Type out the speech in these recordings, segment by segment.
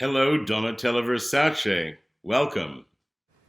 Hello, Donatella Versace. Welcome.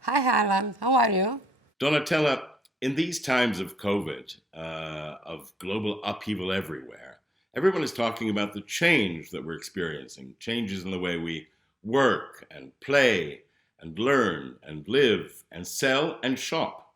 Hi, Alan. How are you? Donatella, in these times of COVID, of global upheaval everywhere, everyone is talking about the change that we're experiencing, changes in the way we work and play and learn and live and sell and shop.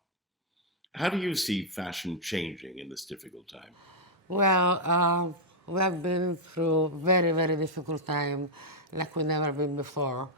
How do you see fashion changing in this difficult time? Well, we have been through very, very difficult time like we never been before.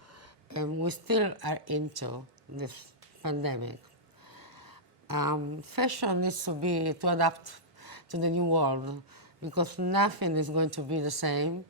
And we still are into this pandemic. Fashion needs to adapt to the new world because nothing is going to be the same.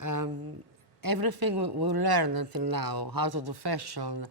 Um, Everything we learned until now, how to do fashion,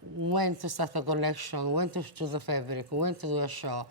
when to start a collection, when to choose a fabric, when to do a show,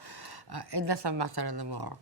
it doesn't matter anymore.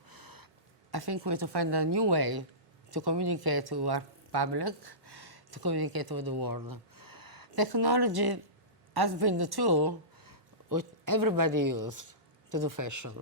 I think we have to find a new way to communicate to our public, to communicate with the world. Technology has been the tool which everybody uses to do fashion.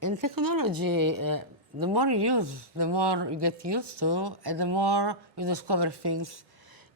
In technology, the more you use, the more you get used to, and the more you discover things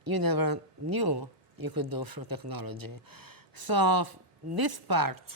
you never knew you could do through technology. So this part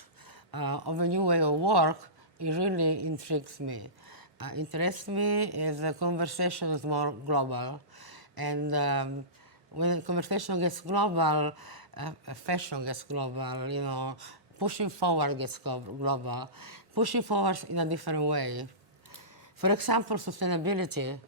of a new way of work, it really intrigues me. Interests me is the conversation is more global, and when the conversation gets global, fashion gets global. Pushing forward gets global, pushing forward in a different way. For example, sustainability.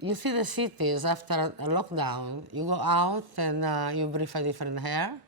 You see the cities after a lockdown, you go out and you breathe a different air.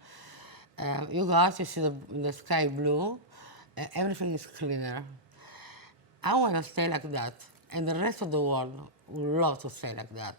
You go out, you see the sky blue, everything is cleaner. I want to stay like that, and the rest of the world would love to stay like that.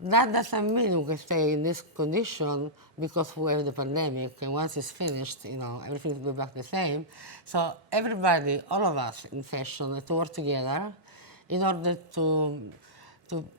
That doesn't mean we can stay in this condition because we have the pandemic, and once it's finished, everything will be back the same. So everybody, all of us in fashion, have to work together in order to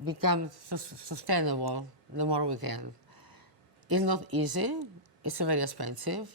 become sustainable the more we can. It's not easy, it's very expensive,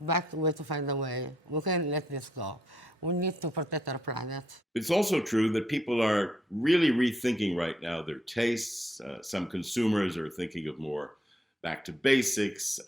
but we have to find a way. We can't let this go. We need to protect our planet. It's also true that people are really rethinking right now their tastes. Some consumers are thinking of more back to basics,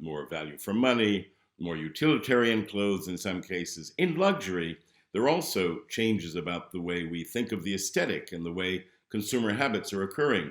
more value for money, more utilitarian clothes in some cases. In luxury, there are also changes about the way we think of the aesthetic and the way consumer habits are occurring.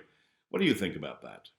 What do you think about that?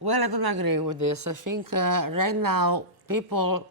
Well, I don't agree with this. I think right now people,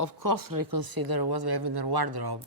of course, reconsider what they have in their wardrobe.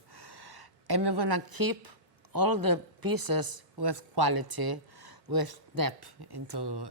And we're going to keep all the pieces with quality, with depth into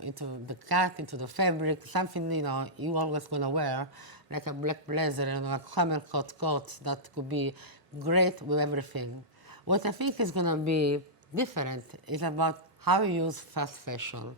the cut, into the fabric, something you always going to wear, like a black blazer and a camel coat that could be great with everything. What I think is going to be different is about how you use fast fashion.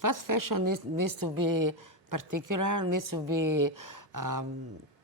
Fast fashion needs to be particular, needs to be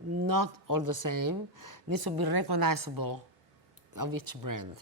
not all the same, needs to be recognizable of each brand.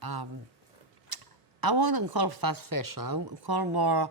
Um, I wouldn't call fast fashion. I would call more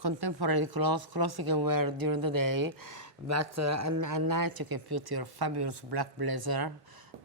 contemporary clothes you can wear during the day, but at night you can put your fabulous black blazer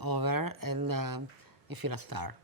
over and you feel a star.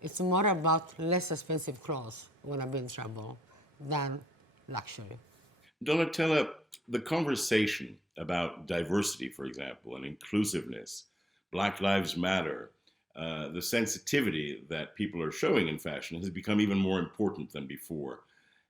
It's more about less expensive clothes when I'm in trouble than luxury. Donatella, the conversation about diversity, for example, and inclusiveness, Black Lives Matter, the sensitivity that people are showing in fashion has become even more important than before.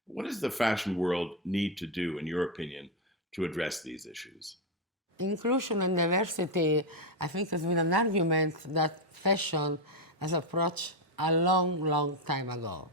What does the fashion world need to do, in your opinion, to address these issues? Inclusion and diversity, I think, has been an argument that fashion has approached a long, long time ago,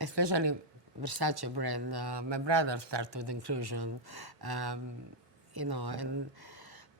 especially Versace brand. My brother started with inclusion, um, and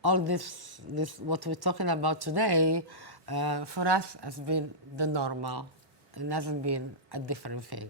all this what we're talking about today, for us has been the normal, and hasn't been a different thing.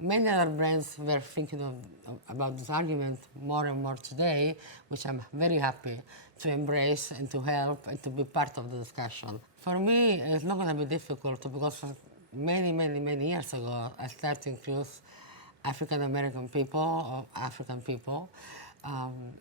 Many other brands were thinking about this argument more and more today, which I'm very happy to embrace and to help and to be part of the discussion. For me, it's not going to be difficult because many, many, many years ago, I started to include African American people or African people,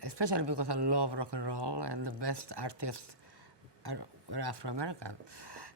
especially because I love rock and roll and the best artists are Afro American.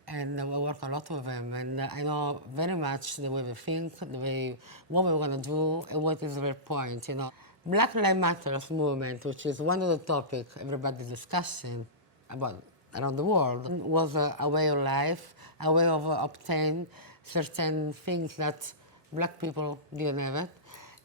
and we work a lot with them, and I know very much the way they think, the way what we're gonna do, and what is their point. Black Lives Matter movement, which is one of the topics everybody's discussing about around the world, was a way of life, a way of obtain certain things that black people didn't have it.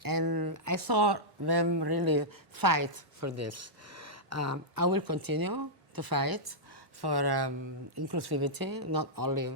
And I saw them really fight for this. I will continue to fight for inclusivity, not only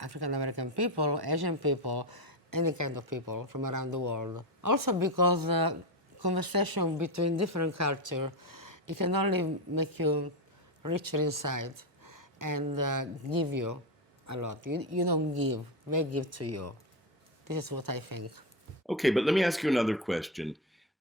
African American people, Asian people, any kind of people from around the world. Also because conversation between different cultures, it can only make you richer inside and give you a lot. You don't give, they give to you. This is what I think. Okay, but let me ask you another question.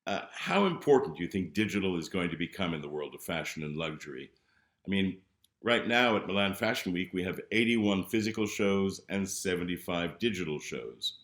How important do you think digital is going to become in the world of fashion and luxury? I mean, right now at Milan Fashion Week, we have 81 physical shows and 75 digital shows.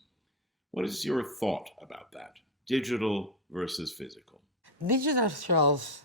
What is your thought about that? Digital versus physical? Digital shows,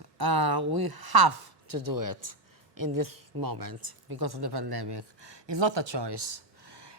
we have to do it in this moment because of the pandemic. It's not a choice.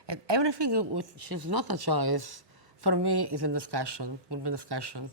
And everything which is not a choice, for me, is a discussion, will be discussion,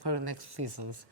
for the next seasons.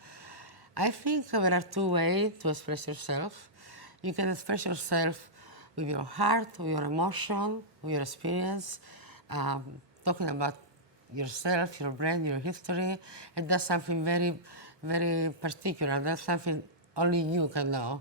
I think there are two ways to express yourself. You can express yourself with your heart, with your emotion, with your experience, talking about yourself, your brand, your history, and that's something very, very particular. That's something only you can know.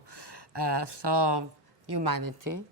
So, humanity.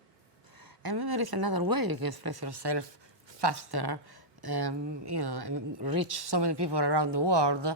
And then there is another way you can express yourself faster, and reach so many people around the world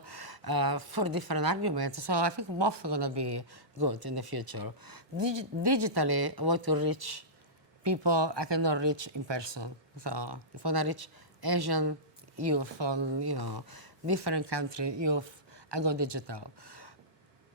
for different arguments. So I think both are going to be good in the future. Digitally, I want to reach people I cannot reach in person. So if I want to reach Asian youth from different country youth, I go digital.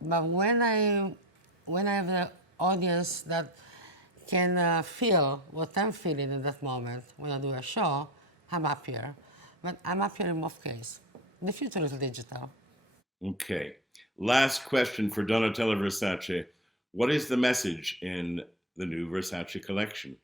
But when I have the audience that can feel what I'm feeling in that moment when I do a show, I'm happier. But I'm happier in both cases. The future is digital. Okay. Last question for Donatella Versace. What is the message in the new Versace collection?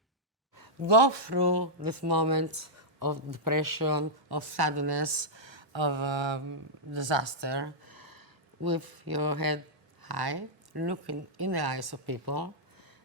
Go through this moment of depression, of sadness, of disaster with your head high, looking in the eyes of people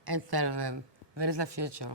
and tell them there is a future.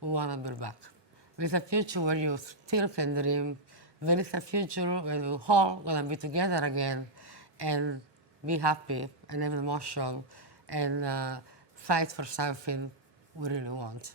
We want to be back. There is a future where you still can dream. There is a future where we all going to be together again and be happy and have emotion and fight for something we really want.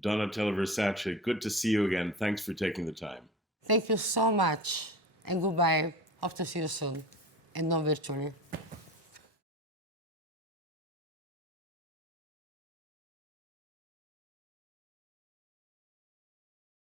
Donatella Versace, good to see you again. Thanks for taking the time. Thank you so much and goodbye. Hope to see you soon and not virtually.